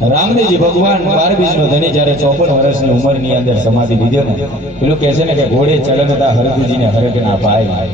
રામદેવજી ભગવાન 12 બીજનો ધણી જ્યારે 54 વર્ષની ઉંમરની અંદર સમાધિ લીધો ને, પેલું કહે છે ને કે ઘોડે ચલનતા હરભુજીને હરકના ભાઈ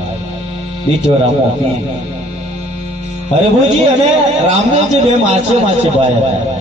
બીજો રામો હરભુજી અને રામદેવજી બે માછે ભાઈ હતા.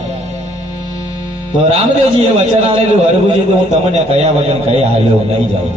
તો રામદેવજી એ વચન આલેલું, હરભુજી તો હું તમને કયા વગર કઈ હાલ્યો નહીં જાઉં.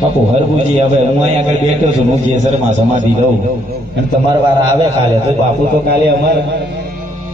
બાપુ હરભુજી, હવે હું અહીંયા આગળ બેઠો છું, હું જેસરમાં સમાધિ લઉં અને તમારા વાર આવે કાલે, તો બાપુ તો કાલે અમારે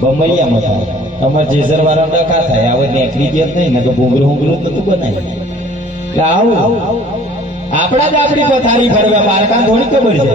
બમૈયામાં થાય, અમારે જેસર વાળા ડખા થાય. હવે નેકરી ગેત નહીં ને તો ભૂંગરું હુંગરું નતું બનાવી. એટલે આવું આપણા જ આપણી પથારી ફરવા પારકા થોડી ખબર છે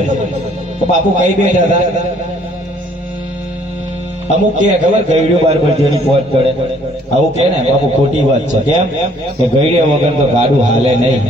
તો બાપુ કઈ બેઠા હતા. અમુક કે ખબર ગયડ્યો બાર જેની પોત પડે, આવું કે ને બાપુ ખોટી વાત છે. કેમ કે ગયડ્યા વગર તો ગાડું હાલે નહીં,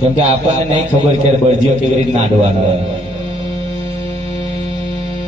કેમ કે આપણને નહીં ખબર કે બળજીઓ કેવી રીતે નાડવાનો.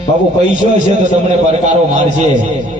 બાપુ પૈસો હશે તો તમને પડકારો મારશે,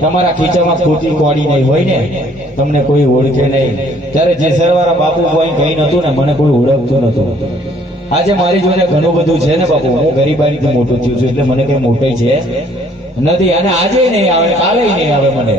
તમારા ખીચામાં ખોટી કોડી નહીં હોય ને, તમને કોઈ ઓળખે નહીં. ત્યારે જેસર વાળા બાપુ કોઈ કઈ નતું ને, મને કોઈ ઓળખતું નતું. આજે મારી જોડે ઘણું બધું છે ને બાપુ, હું ગરીબાઈથી મોટું થયું છું, એટલે મને કઈ મોટી છે નથી. અને આજે નહીં આવે, કાલે નહીં આવે મને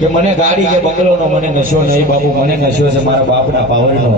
કે મને ગાડી કે બંગલોનો મને નશો નહીં. બાપુ મને નશો છે મારા બાપના પાવરનો.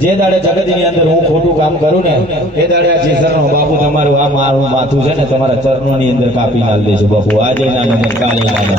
જે દાડે જગતની અંદર હું ખોટું કામ કરું ને, એ દાડે આ જેસરનો બાપુ તમારું આ મારું માથું છે ને તમારા ચરણોની અંદર કાપી નાલ દેશે બાપુ. આજે ના મને કાલે ના મને,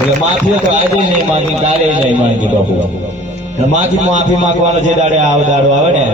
એટલે માફી તો આજે નહીં માંગી, કાલે નહીં માંગી બાપુ. માફી માંગવાનો જે દાડે આવ દાડો આવે ને,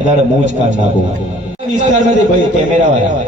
એ દાડે મૂંઝ કાઢ નાખું. વિસ્તારમાંથી ભાઈ કેમેરા વાળા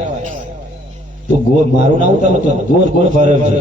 તો ગોળ મારું ના ઉતારો તો ગોળ ફરક છે.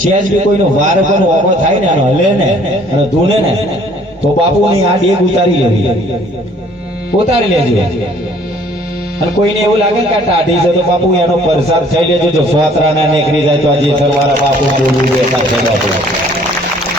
સેજ બી કોઈનો વાર પણ ઓકો થાય ને, આનો હલે ને અને ધૂને ને, તો બાપુની આ ડેગ ઉતારી લેજો. અને કોઈને એવું લાગે કે આ ટાઢી છે તો બાપુ એનો પ્રસાદ થઈ લેજો. જો સોતરા ના નીકળી જાય તો આ જેસર વાળા બાપુ બોલવું બેકાર છે બાપુ.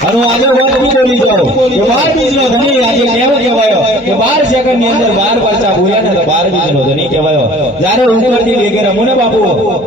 અને આગળ વાત બી બોલી જાઓ કે 12 બીજનો ધણી આજે કેવો કહેવાયો કે 12 સેકન્ડ ની અંદર 12 પરચા બોલ્યા ને તો 12 બીજનો ધણી કહેવાયો. જયારે ઉપરથી ડેગે રમું ને બાપુ,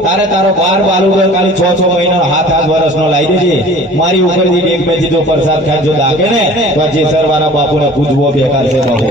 તારે તારો 12 બાલુડો ખાલી 6 મહિનાનો 7 વર્ષનો લાવી દેજે. મારી ઉપરથી ડેગ મેં જીધો પ્રસાદ ખાઈ જો દાગે ને તો આ જેસર વાળા બાપુને પૂજવો બેકાર છે બાપુ.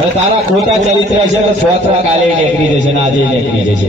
અને તારા ખોટા ચરિત્ર છે તો સોતરા કાલે નીકળી જશે ને આજે નીકળી જશે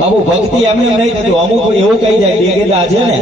બાપુ. ભક્તિ એમને નહીં થતું. અમુક એવું કહી જાય બેગેદા છે ને,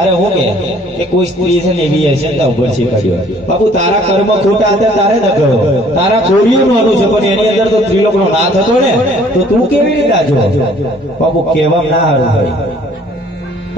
અરે હું કે કોઈ સ્ત્રી છે ને એવી હશે ને ઉપર શીખાડ્યો. બાપુ તારા કર્મ ખોટા હતા તારે ન કરો, તારા કોળીઓનું હતું છે પણ એની અંદર તો ત્રિલોકનો નાથ હતો ને, તો તું કેવી રીતે આજો બાપુ. કહેવા ના હારું ભાઈ.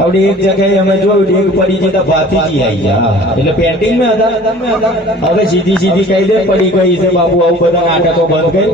આપણે એક જગ્યાએ અમે જોયું ડેગ પડી જતા ભાતીજી આવી ગયા, એટલે પેન્ટિંગ માં હતા. હવે સીધી કહી દે પડી ગઈ છે બાપુ. આવું બધા નાટકો બંધ કરી.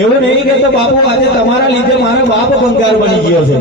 એવું નહીં કે બાપુ આજે તમારા લીધે મારો બાપ બંગાર બની ગયો છે.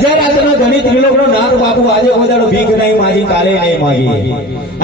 હજાર રાતનો ધણી ત્રિલોકનો નાથ બાપુ આજે કોદાડો ભીખ નહીં માગી, કાલે નહીં માગી.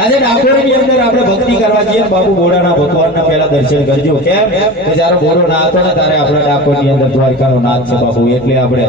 આજે ડાકોરની અંદર આપણે ભક્તિ કરવા જઈએ બાપુ, બોડાના ભગવાનના પહેલા દર્શન કરજો. કેમ કે જયારે બોડો ના હતો ને ત્યારે આપણે ડાકોરની અંદર દ્વારકાનો નાથ છે બાપુ, એટલે આપણે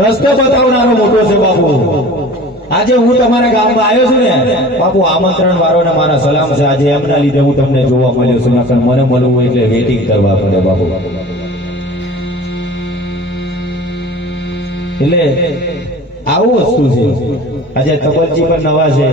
રસ્તો બતાવનારો મોટો છે બાપુ. આજે હું તમારા ગામમાં આવ્યો છું ને બાપુ, આમંત્રણ વાળો ને મારા સલામ છે. આજે એમના લીધે હું તમને જોવા મળ્યો છું, નકર મને મળવું એટલે વેઇટિંગ કરવા પડે બાપુ. એટલે આવું વસ્તુ છે. આજે તબલજી પણ નવા છે,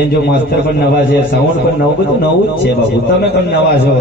એન્જો માસ્ટર પણ નવા છે, સાઉન્ડ પણ નવું, બધું નવું જ છે બાપુ. તમે પણ નવા છો,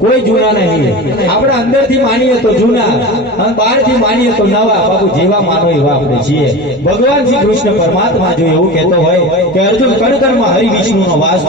કોઈ જૂના નહીં. આપણે અંદર થી માનીએ તો જૂના અને બહાર થી માનીએ તો નવા બાપુ. જેવા માનો એવા આપણે છીએ. ભગવાન શ્રી કૃષ્ણ પરમાત્મા જો એવું કહેતો હોય કે અર્જુન કણકણમાં હરિ વિષ્ણુ નો વાસ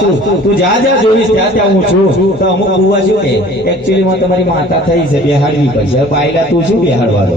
તું જ્યાં જોઈશ ત્યાં હું છું. તો અમુક બુવા શું કે એકચ્યુઅલી માં તમારી માતા થઈ છે, બેહાડવી પડશે. પાયલા તું શું બેહાડવાનો?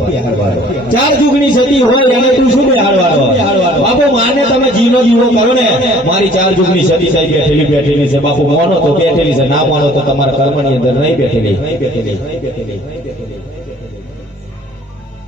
4 જુગની સતી હોય એને તું શું બેહાડવાનો બાપુ? માને તમે જીનો જીવો કરો ને, મારી 4 જુગની સતી થઈ બેઠેલી છે બાપુ. માનો તો બેઠેલી છે, ના માનો તો તમારા કર્મની અંદર નહીં બેઠેલી.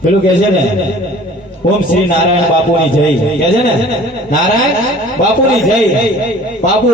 પેલું કે છે ને ઓમ શ્રી નારાયણ બાપુની જય, કે છે ને નારાયણ બાપુની જય. બાપુ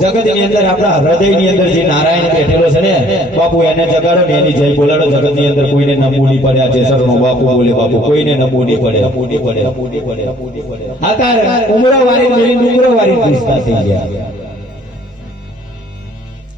જગત ની અંદર આપણા હૃદય ની અંદર જે નારાયણ બેઠેલો છે ને બાપુ, એને જગાડો ને એની જય બોલાડો. જગત ની અંદર કોઈને નમવું નહીં પડે. આ જેસરનો બાપુ બોલે બાપુ, કોઈને નમવું નહીં પડે. અત્યારે ઉમરા વાળી મેલી ડુંગરો વાળી પૂછતા થઈ ગયા.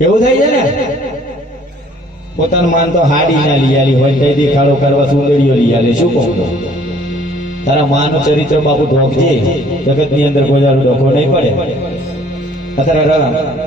એવું થઈ જાય ને. પોતાનું માન તો હાડી ના લીયાલી હોય, તે દેખાડો કરવા સુંદરીઓ લીયાલે. શું કહું? તારા માનું ચરિત્ર બાપુ ઢોકજે, જગત ની અંદર કોઈ ડખો નહીં પડે. અત્યારે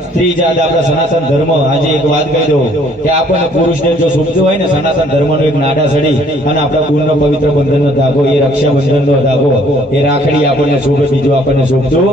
સ્ત્રી જાત આપણા સનાતન ધર્મ આજે એક વાત કહી દઉં કે આપણને પુરુષને જો શોભતું હોય ને સનાતન ધર્મનો એક નાડા સડી અને આપણા કુળનો પવિત્ર બંધનનો ધાગો એ રક્ષાબંધનનો ધાગો એ રાખડી આપણને શોભે, બીજું આપણને શોભતું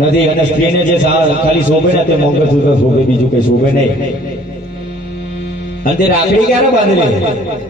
નથી. અને સ્ત્રીને જે ખાલી શોભે ને તે મંગળસૂત્ર શોભે, બીજું કઈ શોભે નહીં. અને તે રાખડી ક્યારે બાંધેલી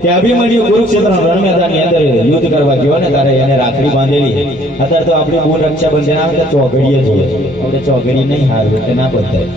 કે અભિમન્યુ કુરુક્ષેત્ર રણ મેદાનની અંદર યુદ્ધ કરવા ગયો ને તારે એને રાખડી બાંધેલી. અત્યારે તો આપણી બોલ રક્ષાબંધન આવે તો ચોઘડીએ જોઈએ, આપણે ચોઘડી નહીં હારું એટલે ના બંધાય.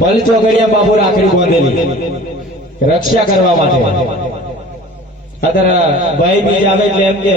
પલ ચોઘડિયા બાપુ રાખડી બાંધેલી રક્ષા કરવા માટે. અત્યારે ભાઈ બીજ આવે એટલે એમ કે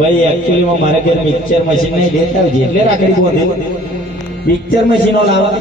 ભાઈ એકચ્યુઅલીમાં મારે ઘેર મિક્સર મશીન નહીં દેતા આવજે એટલે રાખડી બાંધેલી. મિક્સર મશીનો લાવવા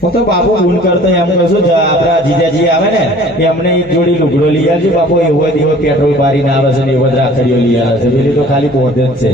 હું તો બાપુ ભૂલ કરતો એમ કહું છું આપડા જીજાજી આવે ને એમને એક જોડી લુગડો લઈ આવજો બાપુ, એવો એવો પેટ્રોલ બારીને આવે છે ને એવો જ રાખડીઓ લઈ આવે છે. પેલી તો ખાલી બોધે જ છે.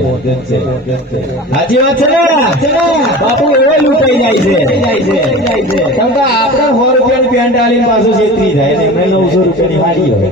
સાચી વાત છે ને બાપુ, એવો લૂંટાઈ જાય છે. કેમ કે આપણે 100 રૂપિયાની પેન્ટ આલીને પાછું છેતરી જાય ને એમને 900 રૂપિયાની હારી હોય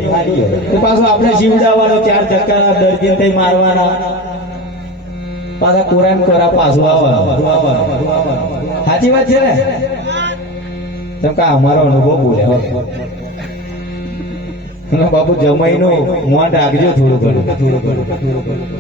તો પાછું આપણે શીવડાવવાનો 4 ધક્કા દર્દી થઈ મારવાના, પાછા કોરામ કોરા પાછું આવવાનું. સાચી વાત છે ને? કેમ કે અમારો અનુભવ બોલ્યા બાપુ જમાઈનું મોન રાખજો થોડું ઘણું.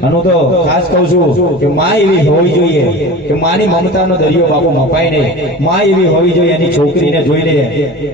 અને તો ખાસ કહું છું કે માં એવી હોવી જોઈએ કે માની મમતાનો દરિયો બાપુ મપાય નહીં. માં એવી હોવી જોઈએ એની છોકરીને જોઈને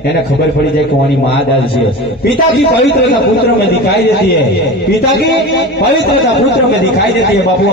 એને ખબર પડી જાય કોની માં દાલ છે. પિતા કી પવિत्रता पुत्र में दिखाई देती है, पिता की पवित्रता पुत्र में दिखाई देती है. બાપુ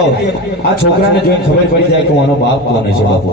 આ છોકરાને જોઈને ખબર પડી જાય કે આનો બાપ કોને છે. બાપુ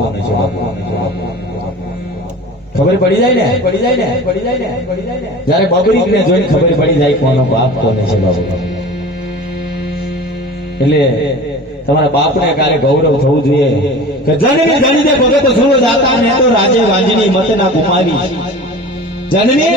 ખબર પડી જાય ને જયારે બબરીક ને જોઈને ખબર પડી જાય કોનો બાપ કોને છે. બાપુ એટલે તમારા બાપને કાલે ગૌરવ થવું જોઈએ કે જનની જનીને ભગત સુરો દાતા ને તો રાજે વાંજની મત ના ગુમાવી. જનની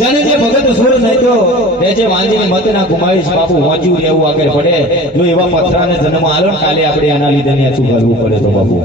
જનને ભગત સુર નહીં તો રેજે વાંજની મત ના ગુમાવીશ. બાપુ વાંજ્યું રહેવું આગળ પડે. જો એવા પથરાને જન્મ આલો ને કાલે આપણે એના લીધે શું કરવું પડે તો બાપુ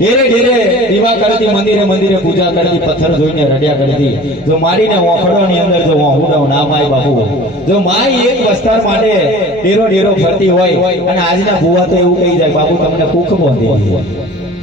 ધીરે ધીરે દીવા કરતી મંદિરે પૂજા કરતી પથ્થર જોઈને રડ્યા કરતી. જો મારીને ઓખડોની અંદર જો હુડાવ ના માય બાપુ, જો માય એક વસ્તાર માટે ડેરો ફરતી હોય અને આજના ભુવા તો એવું કહી જાય બાપુ તમને કુખ બાંધી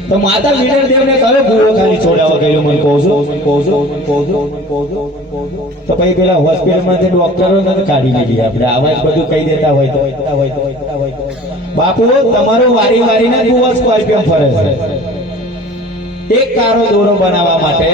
તો માતા વિનર દેવને કયો ભૂવો ખાલી છોડાવવા ગયો મને કહું છું. તો પછી પેલા હોસ્પિટલમાંથી ડોક્ટરો ને કાઢી લીધી આપણે આવા બધું કહી દેતા હોય તો બાપુ તમારો વારી વારીને ભૂવા સ્કોર્પિયો ફરે છે. એક કારો દોરો બનાવવા માટે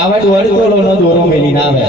આવા 1.5 તોલાનો દોરો મેલીને આવે.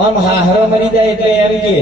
આમ હાહરો મરી જાય એટલે એમ કે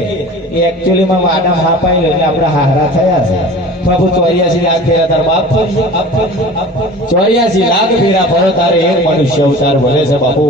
એકચ્યુઅલીમાં વાડા હા પાઈ એટલે આપણે હાહરા થયા છે. બાપુ 84 લાખ ફેરા તાર બાપ 84 લાખ ફેરા ફરો તારે એક મનુષ્ય અવતાર ભલે છે. બાપુ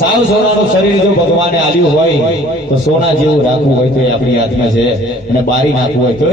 સાવ સોનાનું શરીર જો ભગવાને આલ્યું હોય તો સોના જેવું રાખવું હોય તો આપણી હાથમાં છે અને બારી નાખવું હોય તો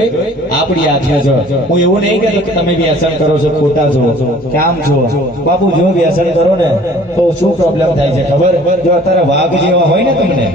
આપણી હાથમાં છે. હું એવું નહીં કહેતો કે તમે વ્યસન કરો છો ખોટા છો કામ છો. બાપુ જો વ્યસન કરો ને તો શું પ્રોબ્લેમ થાય છે ખબર? જો અત્યારે વાઘ જેવા હોય ને તમને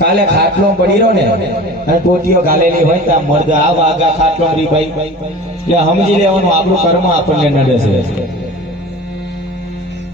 કાલે ખાટલો પડી રહ્યો ને અને ટોટીઓ ગાલેલી હોય તો મર્દ આ વાગા ખાટલો રી ભાઈ એટલે સમજી લેવાનું આપણું કર્મ આપણને નડે છે.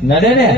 નડે ને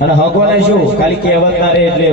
અને હકો ને શું ખાલી કહેવત ના રે એટલે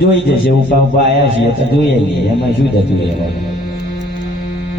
જોઈ જશે ઉપા આયા છીએ તો જોઈએ લઈએ એમાં શું થતું રહેવાનું.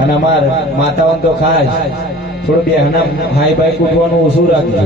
અને અમાર માતાઓ તો ખાસ થોડું બેહના હાઈ બાઈ કૂટવાનું ઓછું રાખજો.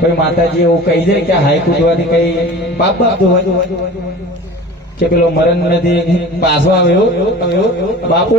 કોઈ માતાજી એવું કહી જાય કે હાઈ કૂટવાથી કઈ પાપ ધોવાય કે પેલો મરણ નથી પાછો આવ્યો બાપુ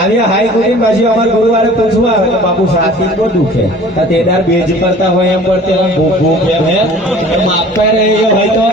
આવ્યા હાઈ કૂટી પાછી અમારે ગુરુવારે પૂછવા આવે કે બાપુ સાથી તો દુખે તેદાર બેજ કરતા હોય એમ પડતે ભૂખ એમ હે માપતા રહે હોય તો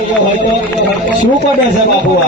શું પડે છે બાપુ આ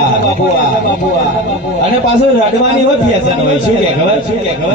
અને પાછું રડવાની હોય ફેશન હોય. શું કે ખબર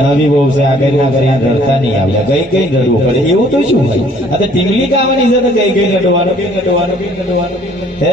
નવી બહુ છે આગળ ના કરી રડતા નહીં આવે ગઈ રડવું પડે એવું તો શું હોય? આ તો ટીંગલી ગાવાની છે તો ગઈ રડવાનું હે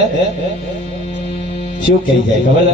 શું કહી જાય ખબર?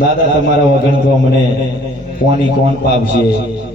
દાદા તમારા વગર તો અમને કોની કોણ પાવશે,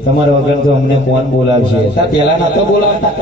તમારા વગર તો અમને કોણ બોલાવશે. પેલા ના તો બોલાવતા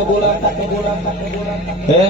હે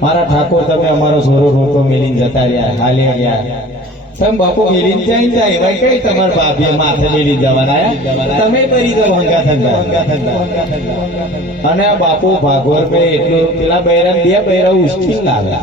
મારા ઠાકોર તમે અમારો સોરો રોતો મેલીને જતા રહ્યા હાલે ગયા. તમે બાપુ મેલીને જાય જાય ભાઈ કઈ તમારા ભાભીએ માથે મેલી જવાના તમે કરી દો ભંગા થંગા. અને બાપુ ભાગવર ભાઈ એટલું પેલા બૈરા 2 બૈરા ઉસ્કી લાગે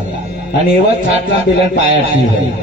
અને એવા જ ખાટલા પેલા પાયાથી હોય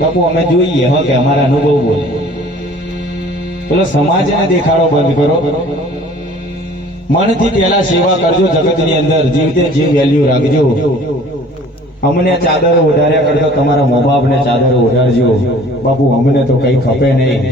બાપુ અમે જોઈએ હો કે અમારા અનુભવ બોલે પેલો સમાજને દેખાડો બંધ કરો મનથી પેલા સેવા કરજો જગતની અંદર જીવતે જીવ વેલ્યુ રાખજો અમને ચાદર ઓઢાર્યા કરતો તમારા મા બાપને ચાદર ઓઢાડજો બાપુ અમને તો કઈ ખપે નહીં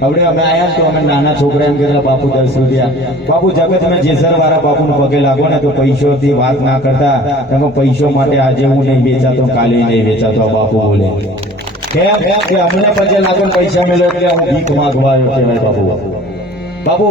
હવે અમે આયા તો અમે નાના છોકરા એમ કહેતા બાપુ 10 રૂપિયા બાપુ જગત મેં જેસર વાળા બાપુને પગે લાગો ને તો પૈસોથી વાત ના કરતા તમે પૈસો માટે આજે હું નહીં વેચાતો કાલે નહીં વેચાતો બાપુ બોલે કેમ કે અમને પગે લાગો પૈસા મેળવો એટલે હું ભીખ માંગવા આવ્યો કહેવાય બાપુ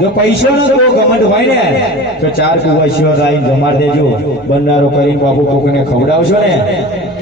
જો પૈસો નો તો ગમંડ હોય ને તો 4 કુવાસીઓ લાઈન જમાડ દેજો બંડારો કરીને બાપુ કોકને ખવડાવશો ને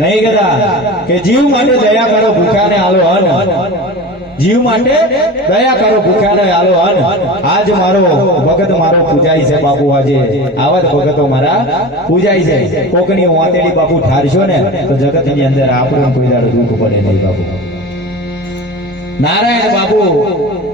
નહીં કહેતા કે જીવ માટે દયા કરો ભૂખ્યાને આલો અન્ન જીવ માટે દયા કરો ભૂખ્યાને આલો અન્ન આજ મારો ભગત મારો પૂજાય છે બાપુ આજે આવા જ ભગતો મારા પૂજાય છે કોકની વાતેડી બાપુ ઠારશો ને તો જગતની અંદર આપણને કોઈ દાડો દુઃખ પડે નહીં બાપુ નારાયણ બાપુ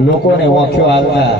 લોકોને ઓખ્યો આવતા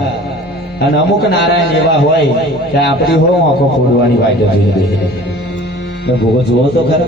અને અમુક નારાયણ એવા હોય કે આપણી હો આંખો ફોડવાની વાટ જોઈ દે ભોગો જોવો તો ખરો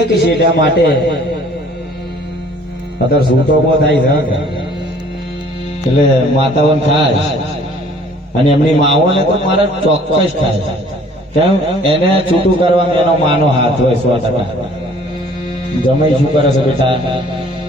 એક શેડા માટે અત્યારે સૂતો બહુ થાય છે એટલે માતાઓને ખાય અને એમની માઓને તો મારા ચોક્કસ થાય કેમ એને છૂટું કરવામાં એનો માનો હાથ હોય 100% જમાઈ શું કરે છે બેટા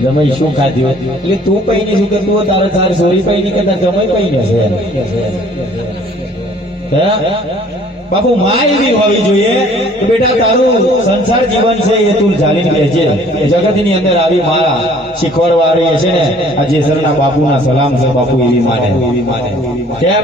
જમાઈ શું ખાધ્યું એટલે તું પૈની શું કે તું તારે તાર સોરી પૈની કે તાર જમાઈ પૈને છે બાપુ માં એવી હોવી જોઈએ તો બેટા તારું સંસાર જીવન છે એ તું જાળીને રહેજે જગતની અંદર આવી માં શીખવાડવાળી છે ને આ જેસરના બાપુના સલામ છે બાપુ એવી માને કેમ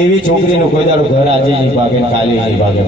એવી છોકરીનું કોઈ દાડો ઘર આજે નહીં ભાગે કાલે નહીં ભાગે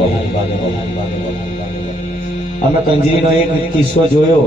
અમે કંજરીનો એક કિસ્સો જોયો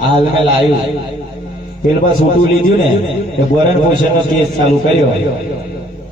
હાલ મેં લાવ્યું પેલમાં છૂટું લીધું ને એ ભરણ પોષણનો કેસ ચાલુ કર્યો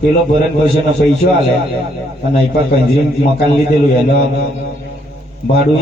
પેલો ભરણ પોષણનો પૈસો આલે અને અહીં કંજરી મકાન લીધેલું એનો ભાડું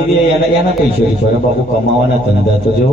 એના પૈસો ભરે બાપુ કમાવાના ધંધા તો જો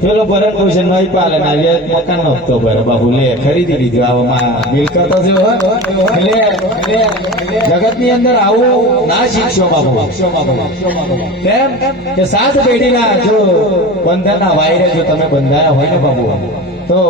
પેલો ભરણ પોષણ નહીં પાલે ને મકાન નો હપ્તો ભરે બાપુ લે ખરીદી લીધું આવામાં મિલકતો છે જગત ની અંદર આવું ના શીખશો બાપુ કેમ કે 7 પેઢીના જો બંધનના વાયરે જો તમે બંધાયા હોય ને બાપુ તો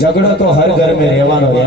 ઝઘડો તો હર ઘર મેં રહેવાનો ને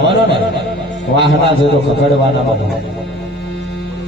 વાહના છે તો ખખડવાના બાપુ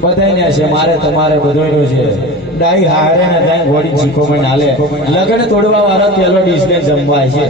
બધાને છે મારે તમારે બધોયનો છે ડાઈ હારે ને ડાઈ ગોડી ચીખો માં હાલે લગન તોડવા વાળા પેલો ડિસ્પ્લે જમવાય છે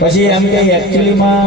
પછી એમ કે એક્ચ્યુઅલી માં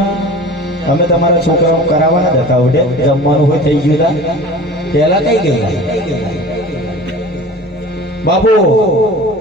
તમે તમારા છોકરાઓ કરાવવાના જ હતા ઉડે જમવાનું હોય થઈ ગયું પેલા કઈ ગયું બાપુ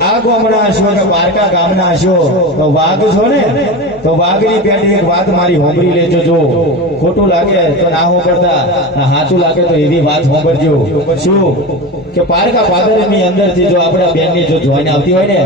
આ ગામના હશો કે બારકા ગામના હશો તો વાઘ છો ને તો વાઘની પેટે એક વાત મારી હોંભરી લેજો જો ખોટું લાગે તો ના હોંભરતા સાચું લાગે તો એવી વાત હોંભરજો શું કે પારકા પાદરની અંદર થી જો આપણા બેનની જો જોઈન આવતી હોય ને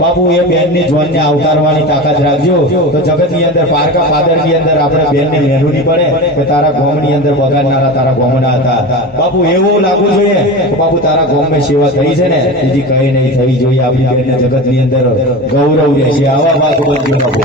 બાપુ એ બેનની જોઈનને આવકારવાની તાકાત રાખજો તો જગતની અંદર પારકા પાદરની અંદર આપણા બેનની મહેરુની પડે કે તારા ગામની અંદર બગાડનારા તારા ગામના હતા બાપુ એવું લાગવું જોઈએ કે બાપુ તારા ગામમાં સેવા થઈ છે ને બીજી કઈ નહીં થવી જોઈએ આપણી બેનને જગતની અંદર ગૌરવ રહેશે આવા વાત બોલજો બાપુ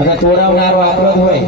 અને તોડાવનારો આપણો જ હોય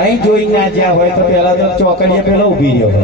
અહીં જોઈ ના જ્યાં હોય તો પેલા તો ચોકડીએ પેલા ઉભી રહ્યો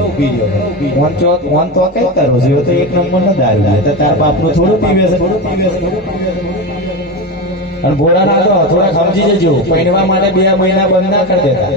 ઓન તો કઈ કરો છો તો એક નંબર નો દારૂ લે તો તાર બાપનું થોડું પીવે છે અને ભોળાના તો થોડા સમજી જજો પહેરવા માટે 2 મહિના બંધ ના કરી દેતા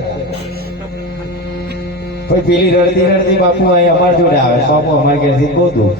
કોઈ પેલી રડતી બાપુ અહીં અમાર જોડે આવે બાપુ અમારે ઘેરથી બહુ દુઃખ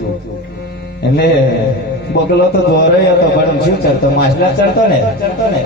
એટલે બગલો તો દોરે હતો પણ શું ચડતો માછલા ચડતો ને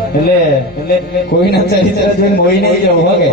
એટલે કોઈના ચરિત્ર જોઈને મોઈ નહીં જવું હોગે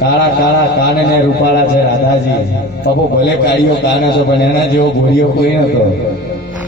કાળા કાળા કાન ને રૂપાળા છે રાધાજી બાપુ ભલે કાળીઓ કાન હતો પણ એના જેવો ભૂરીઓ કોઈ નતો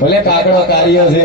ભલે કાગડો કાળીઓ છે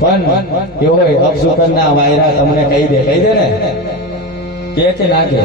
પણ એવો અપસુકન ના વાયરા તમને કહી દે ને કે ના કે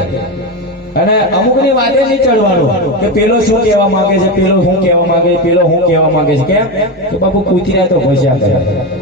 અને અમુક ની વાતે નહીં ચડવાનું કે પેલો શું કહેવા માંગે છે પેલો શું કહેવા માંગે પેલો શું કહેવા માંગે છે કેમ કે બાપુ કૂતર્યા તો ઘોસ્યા કરે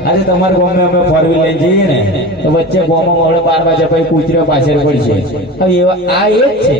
આજે તમારા ગામમાં અમે 4 વ્હીલ લઈને જઈએ ને તો વચ્ચે ગામમાં મળે 12 વાગ્યા પછી કૂતર્યો પાછળ પડશે હવે એવા આ એ જ છે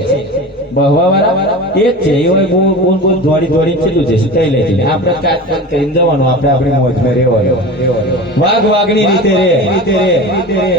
બહવા વાળા એ જ છે. એવા બહુ દોડી કેટલું છે સુતાઈ લે છે. આપણે કાટ કાટ કરીને જવાનું, આપણે આપણી મોજમાં રહેવાનું. વાઘ વાઘની રીતે રે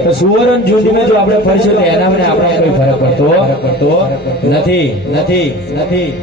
તો સુવર્ણ ઝુંડમાં જો આપણે ફરશું તો એના મને આપણે કોઈ ફરક પડતો નથી.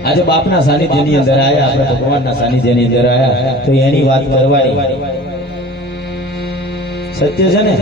આજે બાપના સાનિધ્યની અંદર આયા, આપણે ભગવાનના સાનિધ્યની અંદર આયા તો એની વાત કરવાની સત્ય છે ને.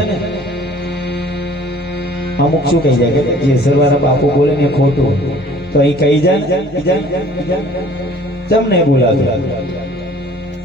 અમુક શું કહી જાય કે જે સરવાળા બાપુ બોલે ને ખોટું, તો અહીં કહી જાય તમને બોલાતું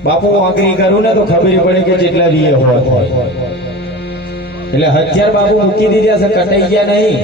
બાપુ આંકરી કરું ને તો ખબર પડે કે જેટલા રીએ હોવા થાય. એટલે હથિયાર બાપુ મૂકી દીધા છે, કટાઈ ગયા નહીં.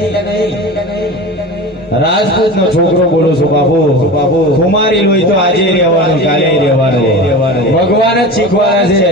રાજપૂત નો છોકરો બોલું છું બાપુ. કુમારી હોય તો આજે રહેવાનું, કાલે રહેવાનું. ભગવાન જ શીખવાડે છે.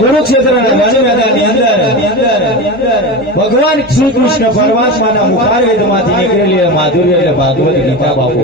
કુરુક્ષેત્રના રણમેદાનની અંદર ભગવાન શ્રી કૃષ્ણ પરમાત્માના મુખારવેદમાંથી નીકળેલી માધુર્ય એટલે ભાગવત ગીતા બાપુ.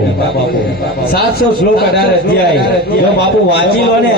700 શ્લોક 18 અધ્યાય જો બાપુ વાંચી લો ને.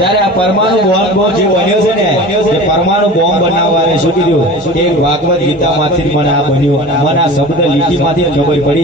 જયારે આ પરમાણુ બોમ્બ જે બન્યો છે ને, એ પરમાણુ બોમ્બ બનાવવાને શું કીધું કે ભાગવત ગીતામાંથી મને આ બન્યું. મને આ શબ્દ લીટીમાંથી ખબર પડી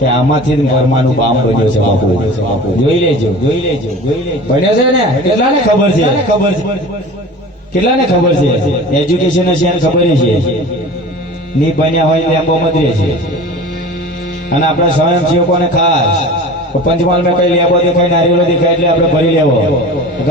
કે આમાંથી પરમાણુ બોમ્બ બન્યો છે બાપુ. જોઈ લેજો બન્યો છે ને. કેટલાને ખબર છે? કેટલાને ખબર છે? એજ્યુકેશન હશે એને ખબર છે. ની બન્યા હોય લેબોમાં જ રહે છે. અને આપણે સ્વયંસેવકોને ખાસ પંચમહાલમાં કઈ લેબો દેખાય, નારિયેળો દેખાય એટલે આપણે ભરી લેવો.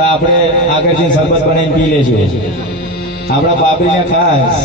આપણે આગળથી સરબત બનાવીને પી લેશું. આપણા બાપરીને ખાસ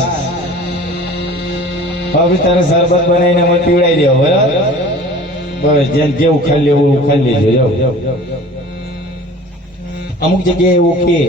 હવે તારે સરબત બનાવીને અમે પીવડાવી દેવો. બરાબર જેમ જેવું ખાઈ લેવું ખાઈ લેજો. અમુક જગ્યાએ એવું કે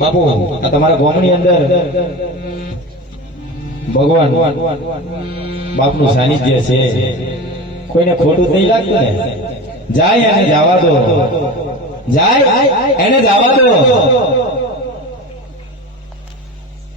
બાપુ આ તમારા ગામની અંદર ભગવાન બાપનું સાનિધ્ય છે, કોઈને ખોટું નહીં લાગતું ને? જાય એને જવા દો, એને જવા દો.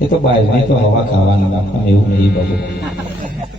એ તો બહારની તો હવા ખાવાનું એવું નહીં બાપુ.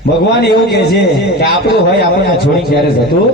ભગવાન એવું કે છે કે આપણું હોય આપણને છોડી ક્યારે જતું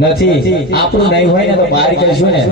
નથી. આપણું નહીં હોય ને તો બહાર કરશું ને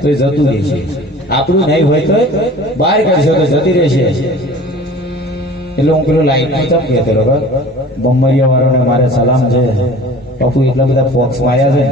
તો એ જતું રહેશે. આપણું નહીં હોય તો બહાર કરશો તો જતી રહેશે. એટલે હું પેલું લાઈટ નું ચમ કહેતો બમ્મરિયા વાળાને મારે સલામ છે. બાપુ એટલા બધા ફોક્સ માર્યા છે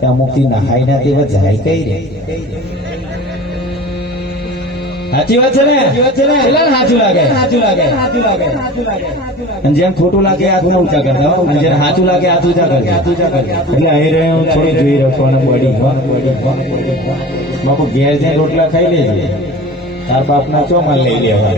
કે અમુક થી નહાઈ ના તેવા જાય કઈ રે. સાચી વાત છે ને? કેટલા સાચું લાગે? અને જેમ ખોટું લાગે હાથ ને ઊંચા કરતા, અને જેને સાચું લાગે હાથ ઊંચા કરતા. એટલે અહીં રહે હું થોડી જોઈ રહ્યો અને બડી બાપુ ઘેર જઈને રોટલા ખાઈ લેજે. તાર બાપ ના ચોમાલ લઈ લેવા.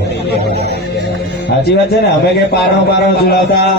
સાચી વાત છે ને? અમે કઈ પારણો ઝુલાવતા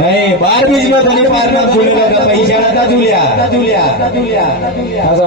નહીં. 12 બીજમાં તને પારણો ઝુલેલા હતા, પૈસા નતા ઝુલ્યા.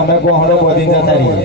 અમે કોહડો બોધી જતા રહીએ.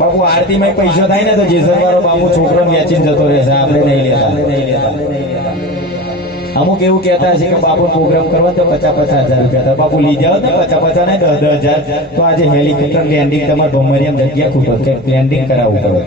બાપુ આરતી માં પૈસો થાય ને તો જેસર વાળો બાપુ છોકરો વેચીને જતો રહેશે. આપણે નહીં લેતા. અમુક એવું કહેતા હશે કે બાપુ પ્રોગ્રામ કરવા તો 50,000 રૂપિયા થાય. બાપુ લઈ જાઓ ને 50,000 ને 10,000. તો આજે હેલિકોપ્ટર લેન્ડિંગ તમારે ભમરિયામ જગ્યા ખૂટો કે લેન્ડિંગ કરાવવું પડે.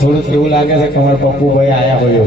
થોડું એવું લાગે છે કે અમારા પપ્પુભાઈ આયા હોય.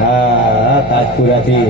હા તાજપુરાથી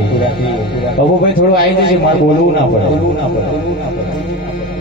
પપ્પુભાઈ થોડું આવી જશે. મારે બોલવું ના પડે.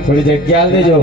થોડી જગ્યા દેજો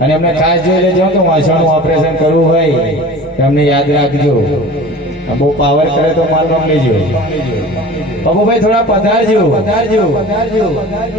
અને એમને ખાસ જોઈ લેજો કે વાસણનું ઓપરેશન કરવું હોય એમને યાદ રાખજો. બહુ પાવર કરે તો માલ રમ લેજો. પપ્પુભાઈ થોડા પધારજો.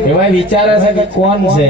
એવા વિચારે છે કે કોણ છે.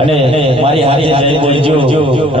અને મારી હારી હારી બોલજો 12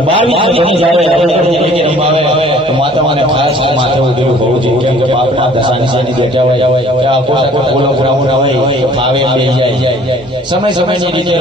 બની જાય રમાવે તો માતાને ખાસ માથે ઉધેલું બહુ જ કેમ કે બાપના દશા નિશાની બેઠા હોય કે આખો બોલો ગ્રાઉન્ડ હોય આવે બે જાય સમય સમયની રીતે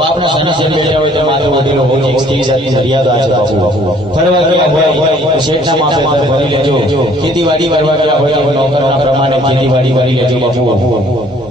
બાપના સાનિધ્ય બેઠા હોય તો માથે ઉધેલું બહુ જ સ્ત્રી જાતની મર્યાદા છે બાપુ ફરવા ગયા હોય શેઠના માપે ભરી લેજો ખેતીવાડી કરવા ગયા હોય નોકરના પ્રમાણે ખેતીવાડી ભરી લેજો બાપુ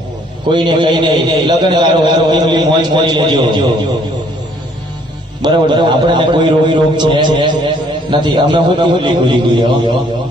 કોઈને કઈ નહીં લગ્ન કારો એમની મોજ મોજ લેજો બરાબર આપણે કોઈ રોગ છે નથી અમે ભૂલી ગયો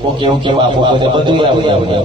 ઓકે ઓકે બાપુ બધું આપણે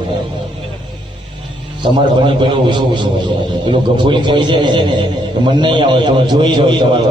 તમારે બની પેલું પેલું ગફુલી કહી જાય ને તો મને નહીં આવે તો જોઈ રહ્યો તમારે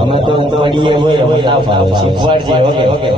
અમે તો પડીએ હોય અમે ના ફાવે શીખવાડજે ઓકે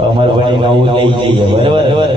અમારે બની નવું લઈ જઈએ બરાબર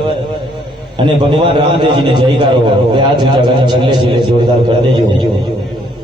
અને ભગવાન રામદેવજીને જયકારો બે હાથ ઊંચા કરીને છેલ્લે છેલ્લે જોરદાર કરી દેજો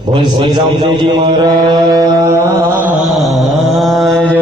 બોલ શ્રી રામદેવજી મહારાજ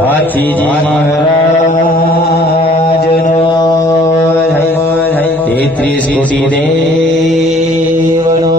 હાથીજી મહારાજ 33 કોટી દેવનો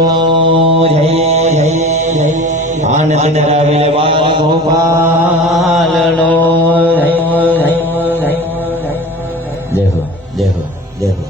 આનંદ રાવેલ બાલ ગોપાલનો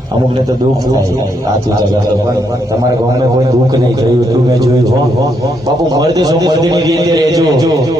અમુક ને તો દુઃખ થાય તમારા ગામમાં કોઈ દુઃખ નહીં થયું એટલું મેં જોયું બાપુ મર્દ સમર્દની રીતે રહેજો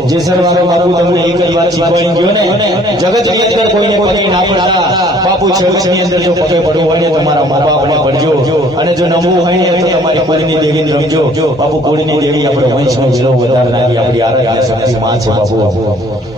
જે સર બાપુ તમને એક જ વાત શીખવાડી ગયો ને જગત ની અંદર કોઈને પગે ના પડતા બાપુ ચર્ચની અંદર જો પગે પડવું હોય ને તમારા મા બાપને પડજો અને જો નમવું હોય ને તો તમારી કોળીની દેવીને રમજો બાપુ કોળીની દેવી આપણે વંશનો જીલો વધારનારી આપણી આરાધ્ય શક્તિ માં છે બાપુ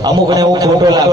અમુક ને હું ખોટો લાગુ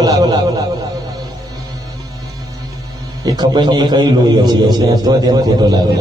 એ ખબર નહીં કઈ લોહી છે એટલે તો તેમ ખોટો લાગે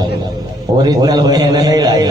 ઓરિજિનલ હોય એને નહીં લાગે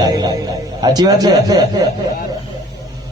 સાચી વાત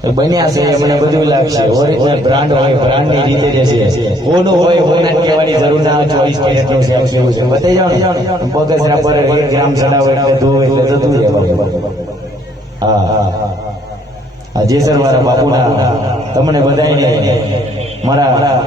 છે બન્યા છે એમને બધું લાગશે ઓરિજિનલ બ્રાન્ડ હોય બ્રાન્ડ ની રીતે રહેશે કોનું હોય હોના કહેવાની જરૂર ના 24 કેરેટનું સેમ લેવું છે બતાઈ જાવ ને પગસરા પર 1 ગ્રામ ચડાવો એટલે ધોવ એટલે જતું રહેવાનું હા આ જેસર વાળા બાપુના તમને બધાને મારા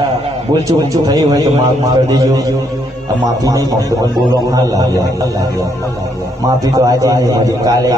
બોલચું થયું હોય તો માફ કરી દેજો આ માફી નહીં માંગતો પણ બોલવા ના લાગે માફી તો આજે નહીં કાલે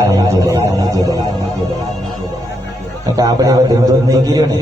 આપણે ધંધો જ નહીં કર્યો ને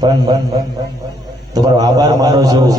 પણ તમારો આભાર માનું છું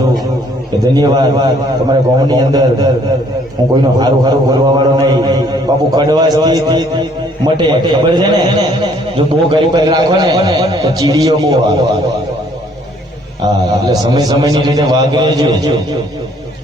કે ધન્યવાદ તમારા ગામની અંદર હું કોઈનો સારું બોલવા વાળો નહીં બાપુ કડવાશથી મટે ખબર છે ને જો બહુ ગરીબ રાખો ને તો ચીડીઓ બહુ આવે હા એટલે સમયની રીતે વાગે રહેજો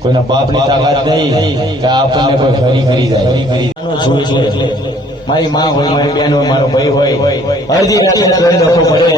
કોઈના બાપની તાકાત નહીં કે આપણને કોઈ ખરી જાય મારી માં હોય મારી બેન હોય મારો ભાઈ હોય અડધી રાતે પડે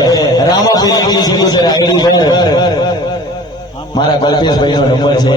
મારા કલ્પેશભાઈ નો નંબર છે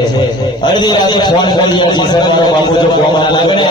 અડધી રાતે ફોન કરી બાપુ જો કોમા લાગે ને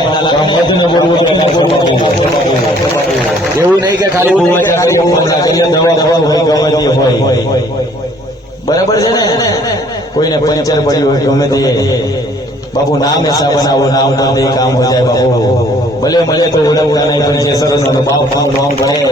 એવું નહીં કે ખાલી દવા હોય બરાબર છે ને કોઈને પંચર પડ્યું હોય ગમે તે બાપુ નામ એસા બનાવો નામ બંધ કામ હો જાય બાપુ ભલે મળે તો ઓળખતા નહીં પણ જે સરસ બાપ નામ કરે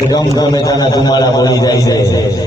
ગમે તાના ધુમાડા બોલી જાય છે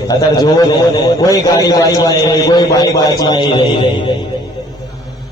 અત્યારે જોવો ને કોઈ ગાડી બાજી નહીં કોઈ બાઈ બાજી નહીં રહી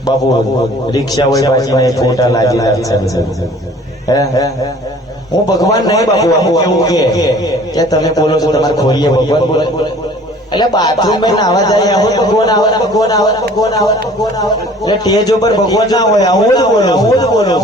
બાપુ રિક્ષા હોય બાજી નહીં ફોટા લાગી હું ભગવાન નહીં બાપુ અમુક એવું કે તમે બોલો છો તમારે ખોલીએ ભગવાન બોલે એટલે બાથરૂમ માં નાવા જાય ભગવાન આવે એટલે સ્ટેજ ઉપર ભગવાન ના હોય હું જ બોલું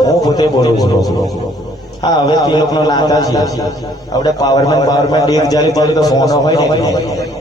હું પોતે બોલું છું હા હવે તે લોકો નાતા છે આપણે પાવરમેન ડેક જાલી પડે તો સોનો હોય ને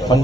પણ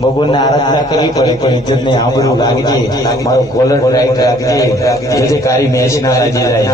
ભગવાન ને આરાધના કરવી પડે પણ ઇજ્જત ને આબરૂ લાગજે મારો કોલર રાઈટ રાખજે જે કારી મેચ ના લાગી જાય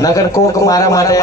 નકર કોક મારા માટે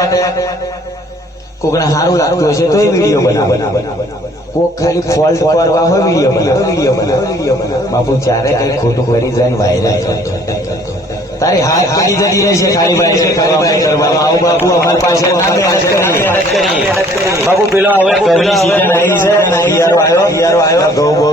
કોકને સારું લાગતું હશે તો વિડીયો બનાવે કોક ખાલી ફોલ્ટ કરવા હોય વિડીયો બનાવે બાપુ ચારે કઈ ખોટું કરી જાય વાયરલ તારી હાથ પડી જતી રહેશે ખાલી કરવા આવો બાપુ અમારી પાસે બાપુ પેલો હવે ગરમી સીઝન આવી છે યારો આવ્યો ઘઉં બહુ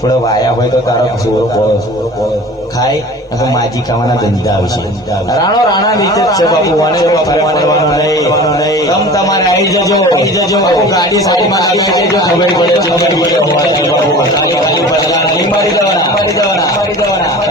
થોડો વાયા હોય તો તારો સોરો ખાય માજી ખાવાના ધંધા આવશે રાણા નીચે જ છે બાપુ ફરવાનો નહીં તમ તમારે આવી જજો ગાડી સાઈડમાં આવી જજો ખબર પડે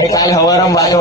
કાલે હવારમ વાતો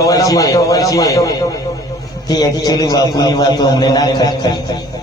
કે એકચ્યુઅલી બાપુની વાતો અમને ના ખટકે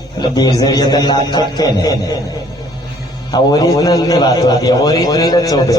એટલે બેઝરિયા તો ના ખટકે ને આ ઓરિજિનલ ની વાતો હતી ઓરિજિનલ જ ચોપે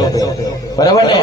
બરાબર ને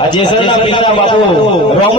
આ જેસરના પિતા બાપુ રોમ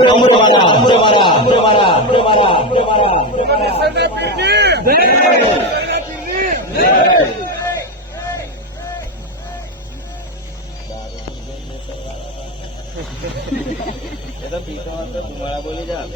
બોલી જા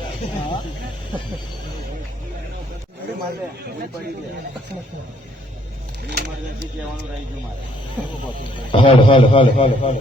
હલ હલ હલ હલ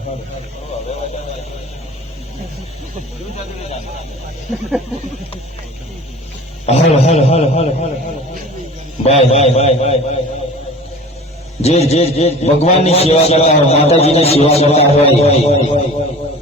જે ભગવાનની સેવા કરતા હોય, માતાજીની સેવા કરતા હોય,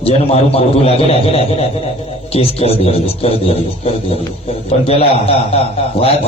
જેને મારું ખોટું લાગે ને કેસ કરી દે. પણ પેલા વાત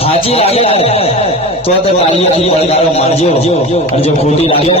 સાચી લાગે તો તે વાલીથી પડકારો મારજો, અને જો ખોટી લાગે ને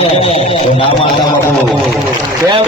તો ના મારતા મારવું. કેમ?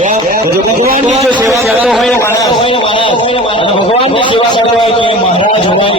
જો ભગવાનની જો સેવા કરતો હોય માણસ, અને ભગવાનની સેવા કરતો હોય તો એ મહારાજ હોય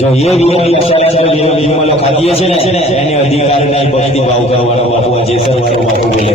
જો એ વિમલો ખાધીએ છે ને એને અધિકાર નહીં ભક્તિ ભાવ કરવાનો. બાપુ જેસર વાળો બાપુ બોલે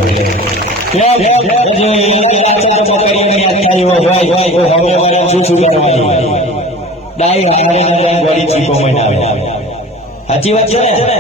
સાચી વાત છે ને.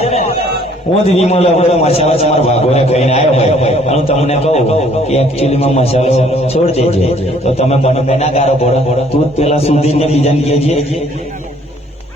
હું જ વિમલો મસાલા તમારા ભાગોને ખાઈને આવ્યો ભાઈ, અને તમને કહું કે એકચ્યુઅલીમાં મસાલો છોડ દેજે તો તમે મને ના ગારો પડે. તું જ પેલા સુધીને બીજાને કહેજે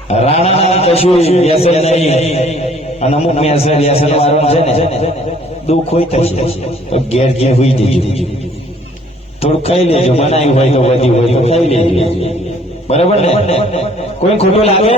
રાણા કશું વ્યસન નહીં, અને અમુક વ્યસન વાળો છે ને દુઃખ હોય થશે ઘેર ઘેર હોઈ દેજો, થોડું ખાઈ લેજો, બનાવ્યું હોય તો બધી હોય તો ખાઈ લેજો. બરાબર ને? કોઈ ખોટું લાગે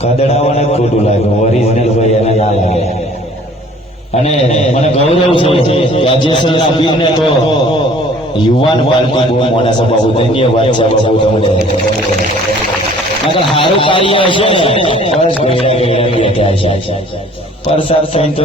કદડાવાને ખોટું લાગે, ઓરિજિનલ હોય એને ના લાગે. અને મને ગૌરવ છે રાજેશના પીરને તો યુવાન પાર્ટી બહુ મોટા છે બાબુ. ધન્યવાદ છે બાબુ તમને. સારું કાર્ય હશે ને બસ ગયડા પરસાદ થઈને તો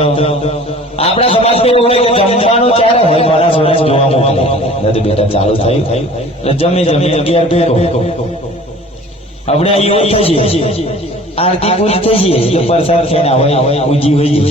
આપણા સમાજમાં એવું હોય કે જમવાનું ક્યારે હોય મારા સોરસ જોવા મોકલે નથી બેટા ચાલુ થયું એટલે જમી 11 ભેગો આપણે અહીંયા થશે આરતી પૂરી થઈ છે પરસાદ થઈને આવે ઉજી હોય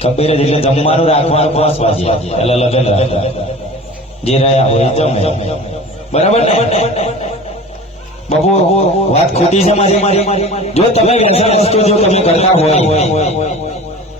ખબર જ એટલે જમવાનું રાખવાનું 5 વાગે એટલે લગન રાખતા જે રહ્યા હોય જમે. બરાબર ને બાપુ? વાત ખોટી છે મારી. જો તમે વ્યસન વસ્તુ જો તમે કરતા હોય,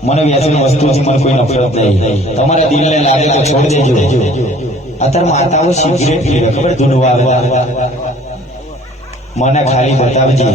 મને વ્યસન વસ્તુથી મને કોઈ નફરત નહીં, તમારા દિલને લાગે તો છોડ દેજો. અત્યારે માતાઓ સિગરેટ પીવે ખબર ધૂળવા, મને ખાલી બતાવજે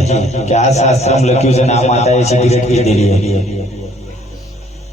કે આ શાસ્ત્રમાં લખ્યું છે ને આ માતાએ સિગરેટ પી દીધી.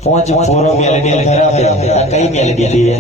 5 ફોરો મેલેડી ખરાબ આ કઈ મેલેડી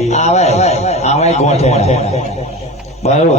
આવે ગોઠે. બરાબર?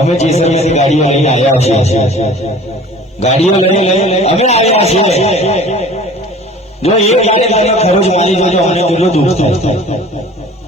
અમે જેસલમેરથી ગાડીઓ લઈને આવ્યા છીએ, ગાડીઓ લઈને અમે આવ્યા છીએ. જો એ ગાડી તમે ખરો જ મારી જોજો અમને કેટલું દુઃખ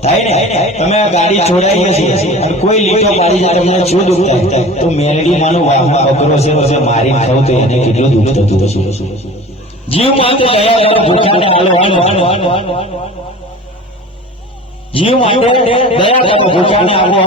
થાય ને. તમે આ ગાડી છોડાઈ નથી અને કોઈ લીટો ગાડી જાય તમને શું દુઃખ થાય? તો મેલડી માનો વાહમાં પકડો છે તો મારી ખાવ તો એને કેટલું દુઃખ થતું હશે. જીવ માટે દયા કરો, ભૂખાને હાલો જીવ માટે દયા કરો, ભૂખાને આપો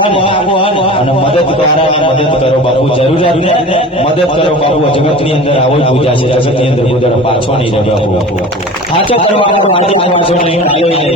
અને મદદ કરો બાપુ. જરૂરિયાત ને મદદ કરો બાપુ. જગતની અંદર આવો જ પૂજા છે, જગતની અંદર કોઈ પાછો નહીં રહે બાપુ. સાચો કરવાનો આજે પાછો નહીં આવ્યો નહીં.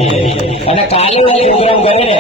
અને કાલે પ્રોગ્રામ કરે ને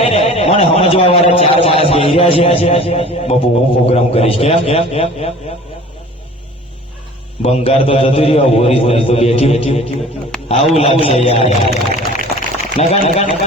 મને સમજવા વાળા 4 માણસ બેહી રહ્યા છે બાપુ. હું પ્રોગ્રામ કરીશ કેમ બંગાર તો જતું રહ્યો, ઓરિજિનલ તો બેઠી. આવું લાગશે યાર.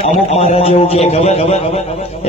અમુક મહારાજ એવું કે ખબર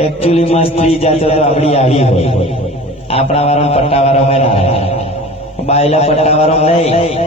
એકચ્યુઅલી માં સ્ત્રી જાતો તો આપડી આવી હોય, આપણા વાળા પટ્ટા વાળા બાયલા પટ્ટા વાળા નહીં.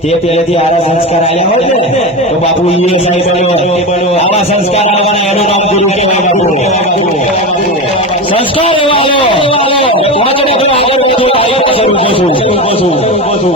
તે પહેલેથી આરા સંસ્કાર આવ્યા હોય ને તો બાપુ આવા સંસ્કાર આવવાના એનું નામ ગુરુ કહેવાય બાપુ. સંસ્કાર એવા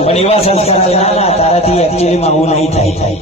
પણ એવા સંસ્કાર તારાથી એકચ્યુઅલી માં આવું નહીં થાય.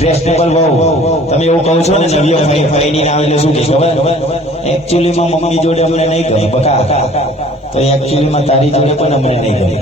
ફેશનેબલ બહુ તમે એવું કહો છો ને નવીઓ ફાઈની આવે એટલે શું કે ખબર એકચ્યુઅલી માં મમ્મી જોડે અમને નહીં ગમે બકા, તો એકચ્યુઅલી માં તારી જોડે પણ અમને નહીં ગમે.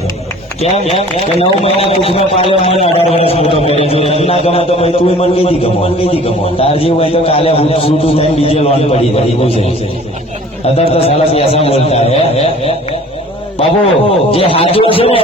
કેમ કે 9 મહિના કુટુંબ પાડ્યો, મને 18 વર્ષ મોટો કરે છે. ના ગમે તો ભાઈ તું મને કીધી ગમો તાર જેવું હોય તો કાલે હું છૂટું થઈને બીજે લોન પડી જાય એવું છે. અત્યારે તો સાલા પૈસા બોલતા હે બાબુ. જે હાજર છે ને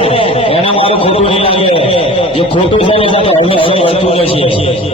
એના મારે ખોટું નહીં લાગે, જે ખોટું છે ને તો હંમેશા વર્તું હશે,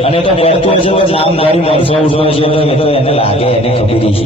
અને તો વર્તું હશે તો નામ ધારી મરસો ઉઠો હશે તો એને લાગે, એને ખબર છે.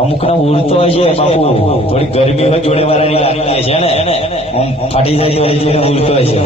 અમુક ના ઉડતો હશે બાપુ, થોડી ગરમી હોય જોડે વાળાની લાગી છે ને ફાટી જાય તો જોડે ઉડતો હશે.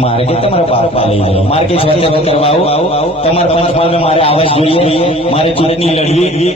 મારે કે તમારા બાપા લઈ જાઓ મારે કે સ્વાધ્યાય કરવા આવો તમારા પંચમહાલમાં મારે આવાજ જોઈએ મારે ચૂંટણી લડવી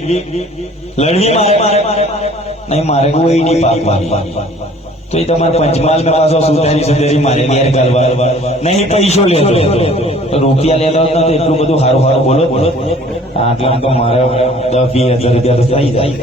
મારે નહીં મારે કોઈ નહીં પાકવાની તો એ તમારા પંચમહાલમાં પાછો સુધારી મારે ઘેર ગાલવા નહીં પૈસો લેતો રૂપિયા લેતો જ નથી એટલું બધું સારું સારું બોલો આટલા તો મારે 10-20 હજાર રૂપિયા તો થઈ જાય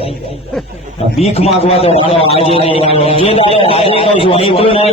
ભીખ માંગવા તો વાળો આજે નહીં જે દાડે આજે કહું છું અહીં કોઈ નહીં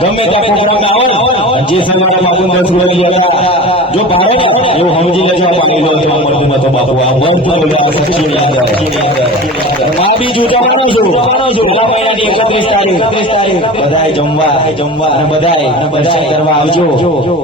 ગમે ત્યાં પ્રોગ્રામ આવે જે સવારે બાપુ 10 રૂપિયા જો ભાડે ને એવું સમજી લેજો પાણી લો તો મળતું નતો બાપુ આ વર્ત બોલ્યો આ સચ્ચી યાદ આવે માં બી જુટાવાનો છું પેલા મહિનાની 31 તારીખ બધાય જમવા અને બધાય દર્શન કરવા આવજો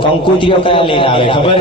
કંકોત્રીઓ કયા લઈને આવે ખબર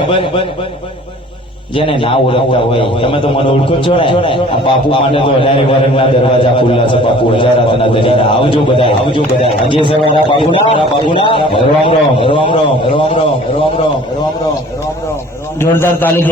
જેને ના ઓળખતા હોય તમે તો મને ઓળખો છો ને આ બાપુ માટે તો 18 વર્ષના દરવાજા ખુલ્લા છે બાપુ હજારાતના દરિયા આવજો બધા આજે સવારે બાપુના રામ જોરદાર તાલી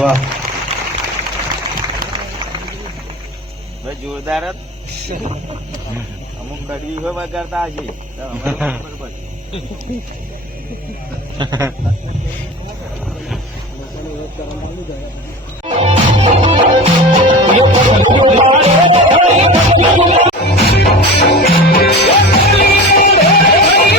વાહ જોરદાર જ અમુક કડવી હોય વગાડતા હજી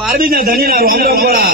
બારબીના ધણીના રામ રામ ગોળા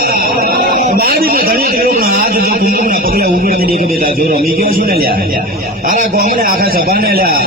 બારબીના ધણી ત્રિલોકનો હાથ જો કુંકુમના પગલા ઉગડતી દેખ બેટા જો રમી ગયો છું ને લ્યા આરા ગામને આખા સભાને લ્યા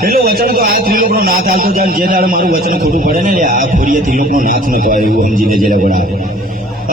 પેલું વચન તો આ ત્રિલોકનો નાથ આવતો જાય જે દાડે મારું વચન ખોટું પડે ને લ્યા આ ખોરીએ ત્રિલોકનો નાથ નતો આવ્યો એવું સમજી લેજે લે ગોળા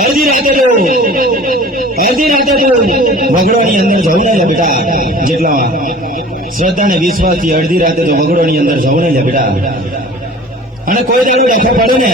અડધી રાતે જો વગડોની અંદર જવું ને લે બેટા જેટલા શ્રદ્ધા ને વિશ્વાસ થી અડધી રાતે જો વગડોની અંદર જવું ને લે બેટા અને કોઈ દાડો ડખો પડે ને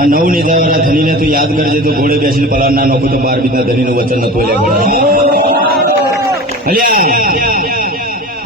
આ નવ ની દવાના ધનીને તું યાદ કરજે તો ઘોડે બેસીને પલાણ ના નોખું તો 12 બીના ધનીનું વચન નતું લે અલ્યા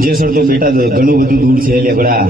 જેસર તો બેટા ઘણું બધું દૂર છે લે ગોળા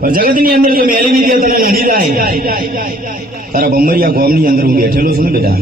પણ જગતની અંદર જો મેલી વિદ્યા તને નડી જાય તારા ભમરિયા ગામની અંદર હું બેઠેલો છું ને બેટા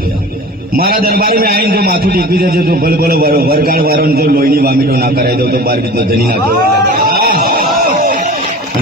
મારા દરબારમાં આવીને જો માથું ટીપી દેજો તો ભલ ભલો વરગાડ વાળો જો લોહીની વામીટો ના કરાવી દઉં તો 12 બીનો ધની ના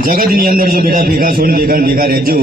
જગત ની અંદર જો બેટા ભેગા છોડ ભેગા રહેજો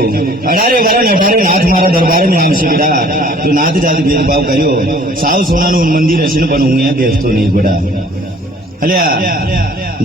18 નાથ મારા દરબારે ને આવશે બેટા તું નાથ જાતિ ભેદભાવ કર્યો સાવ સોનાનું મંદિર હશે ને પણ હું અહીંયા બેસતો નહીં ગોડા અલ્યા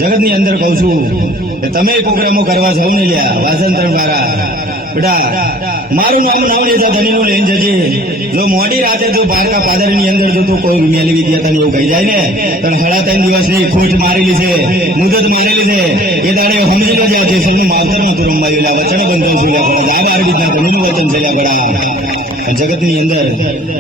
જગત ની અંદર કઉ છું કે તમે પ્રોગ્રામો કરવા જાવ ને લ્યા વાસંતર વાળા બેટા મારું નામ નેતા ધનીનું લઈને જજે જો મોડી રાતે જો પારકા પાદર ની અંદર જો કોઈ મેલી વિદ્યા તને એવું કહી જાય ને તને 3.5 દિવસ ની ખોટ મારેલી છે મુદત મારેલી છે એ દાડે સમજી લો જે સૌનું માવતર નતું રમવાયું લ્યા વચન બંધન છું લ્યા ગોળા જાય 12 બીજના ધનીનું વચન છે લ્યા ગોળા જગત ની અંદર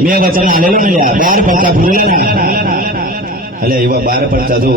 મેં વચન આલેલો ને લ્યા 12 પડતા પૂરેલા એટલે એવા 12 પડતા જો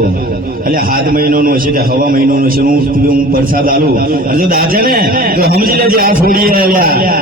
એટલે 7 મહિનાનું હશે કે હવા મહિનાનું હશે હું પ્રસાદ આલું જો દાજે ને તો સમજી લેજે આ ખોડી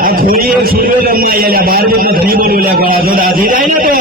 આ ખોડી સૂર્ય રમવા 12 બીજના ધની બોલ્યું લે ગોળા જો દાજી જાય ને તો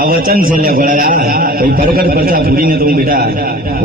આ વચન છે લે ગોળા કોઈ ફરકટ પડતા પૂરીને તો હું બેટા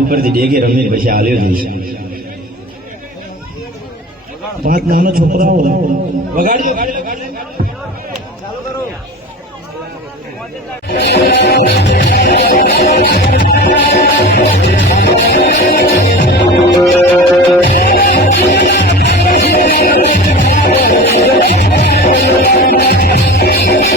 ઉપરથી ડેગે રમીને પછી આલ્યો જઈશ 5 નાના છોકરાઓ વગાડજો ચાલુ કરો